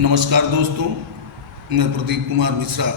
नमस्कार दोस्तों, मैं प्रदीप कुमार मिश्रा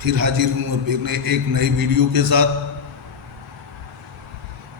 फिर हाजिर हूँ अपने एक नई वीडियो के साथ।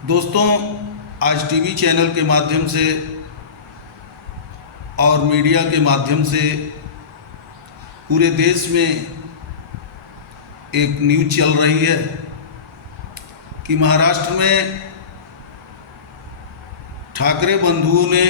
दोस्तों, आज टीवी चैनल के माध्यम से और मीडिया के माध्यम से पूरे देश में एक न्यूज़ चल रही है कि महाराष्ट्र में ठाकरे बंधुओं ने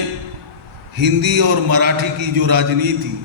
हिंदी और मराठी की जो राजनीति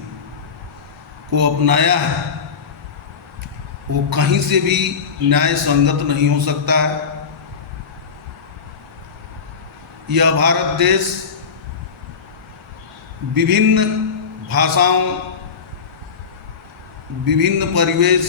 को अपनाया है वो कहीं से भी न्याय संगत नहीं हो सकता है। यह भारत देश विभिन्न भाषाओं, विभिन्न परिवेश,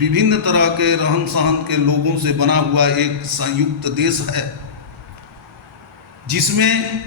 विभिन्न तरह के रहन सहन के लोगों से बना हुआ एक संयुक्त देश है, जिसमें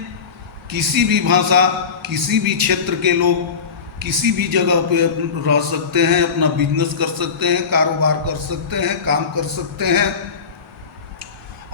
किसी भी भाषा, किसी भी क्षेत्र के लोग किसी भी जगह पे रह सकते हैं, अपना बिजनेस कर सकते हैं, कारोबार कर सकते हैं, काम कर सकते हैं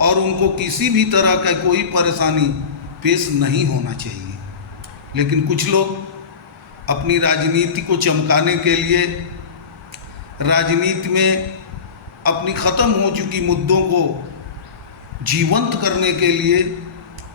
और उनको किसी भी तरह का कोई परेशानी पेश नहीं होना चाहिए। लेकिन कुछ लोग अपनी राजनीति को चमकाने के लिए, राजनीति में अपनी ख़त्म हो चुकी मुद्दों को जीवंत करने के लिए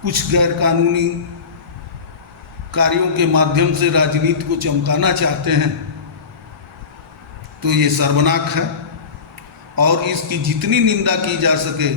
कुछ गैरकानूनी कार्यों के माध्यम से राजनीति को चमकाना चाहते हैं, तो ये शर्मनाक है और इसकी जितनी निंदा की जा सके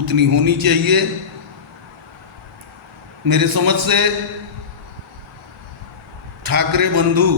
उतनी होनी चाहिए। मेरे समझ से ठाकरे बंधु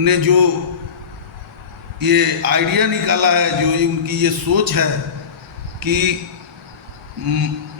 ने जो ये आइडिया निकाला है, जो उनकी ये सोच है कि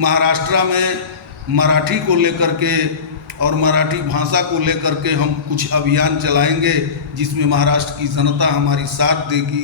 महाराष्ट्र में मराठी को लेकर के और मराठी भाषा को लेकर के हम कुछ अभियान चलाएंगे जिसमें महाराष्ट्र की जनता हमारी साथ देगी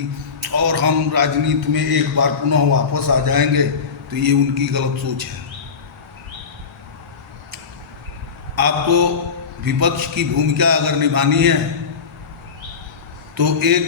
और हम राजनीति में एक बार पुनः वापस आ जाएंगे, तो ये उनकी गलत सोच है। आपको विपक्ष की भूमिका अगर निभानी है तो एक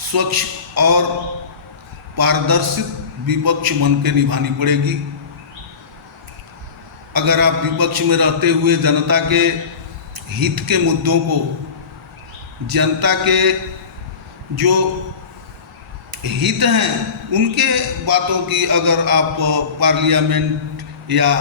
स्वच्छ और पारदर्शी विपक्ष बन के निभानी पड़ेगी। अगर आप विपक्ष में रहते हुए जनता के हित के मुद्दों को, जनता के जो हित हैं उनके बातों की अगर आप पार्लियामेंट या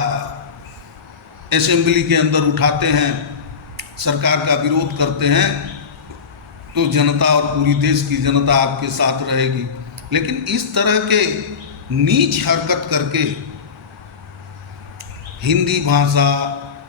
असेंबली के अंदर उठाते हैं, सरकार का विरोध करते हैं, तो जनता और पूरी देश की जनता आपके साथ रहेगी। लेकिन इस तरह के नीच हरकत करके हिंदी भाषा,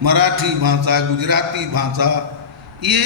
मराठी भाषा, गुजराती भाषा, ये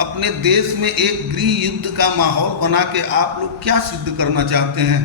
अपने देश में एक गृह युद्ध का माहौल बना के आप लोग क्या सिद्ध करना चाहते हैं,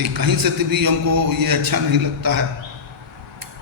ये कहीं से भी हमको ये अच्छा नहीं लगता है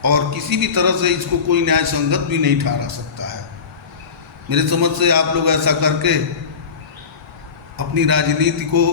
और किसी भी तरह से इसको कोई न्याय संगत भी नहीं ठहरा सकता है। मेरे समझ से आप लोग ऐसा करके अपनी राजनीति को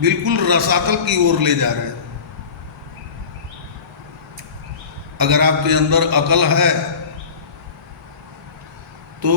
बिल्कुल रसातल की ओर ले जा रहे हैं। अगर आपके अंदर अकल है तो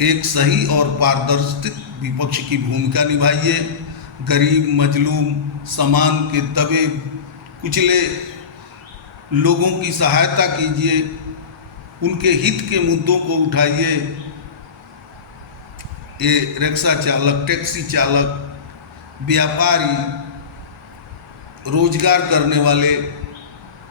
एक सही और पारदर्शी विपक्ष की भूमिका निभाइए। गरीब, मजलूम, समाज के दबे कुचले लोगों की सहायता कीजिए, उनके हित के मुद्दों को उठाइए। ये रिक्शा चालक, टैक्सी चालक, व्यापारी, रोजगार करने वाले,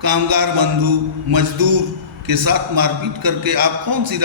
कामगार बंधु, मजदूर के साथ मारपीट करके आप कौन सी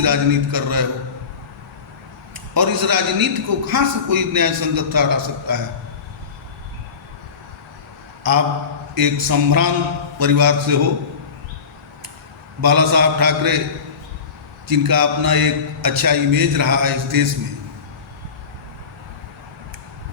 राजनीति कर रहे हो और इस राजनीति को कहाँ से कोई न्याय संगत ठहरा सकता है। आप एक संभ्रांत परिवार से हो, बाला साहब ठाकरे, जिनका अपना एक अच्छा इमेज रहा है इस देश में,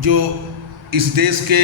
जो इस देश के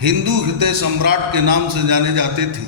हिंदू हृदय सम्राट के नाम से जाने जाते थे।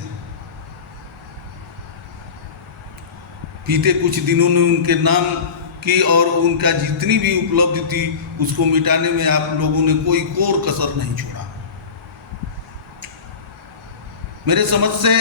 बीते कुछ दिनों ने उनके नाम की और उनका जितनी भी उपलब्धि थी उसको मिटाने में आप लोगों ने कोई कोर कसर नहीं छोड़ा। मेरे समझ से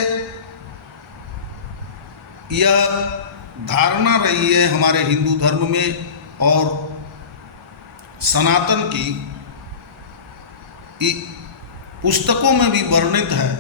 यह धारणा रही है हमारे हिंदू धर्म में और सनातन की पुस्तकों में भी वर्णित है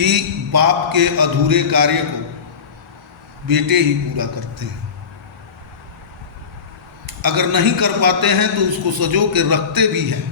कि बाप के अधूरे कार्य को बेटे ही पूरा करते हैं। अगर नहीं कर पाते हैं तो उसको सजो के रखते भी हैं,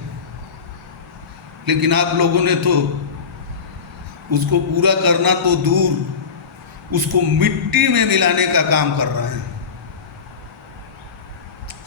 लेकिन आप लोगों ने तो उसको पूरा करना तो दूर, उसको मिट्टी में मिलाने का काम कर रहे हैं।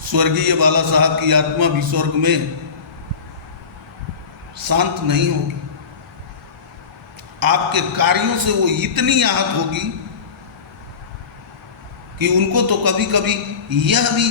स्वर्गीय बाला साहब की आत्मा भी स्वर्ग में शांत नहीं होगी। आपके कार्यों से वो इतनी आहत होगी कि उनको तो कभी कभी यह भी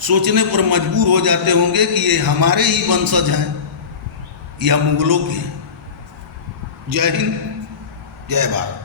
सोचने पर मजबूर हो जाते होंगे कि ये हमारे ही वंशज हैं या मुगलों के हैं। जय हिंद, जय भारत।